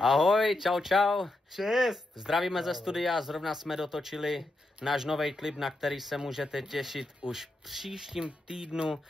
Ahoj, čau, čau. Čest. Zdravíme ze studia, zrovna jsme dotočili náš nový klip, na který se můžete těšit už příštím týdnu,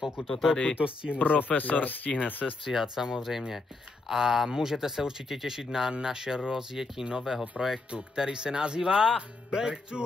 pokud to tady profesor stihne sestříhat samozřejmě. A můžete se určitě těšit na naše rozjetí nového projektu, který se nazývá Back to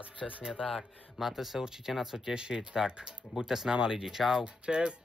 Us. Přesně tak. Máte se určitě na co těšit, tak buďte s náma lidi. Čau. Čest.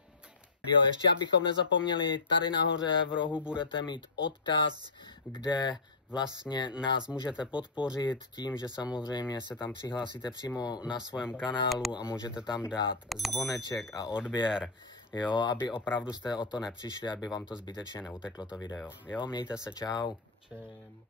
Jo, ještě abychom nezapomněli, tady nahoře v rohu budete mít odkaz, kde vlastně nás můžete podpořit tím, že samozřejmě se tam přihlásíte přímo na svém kanálu a můžete tam dát zvoneček a odběr, jo, aby opravdu jste o to nepřišli, aby vám to zbytečně neuteklo to video. Jo, mějte se, čau. Čem.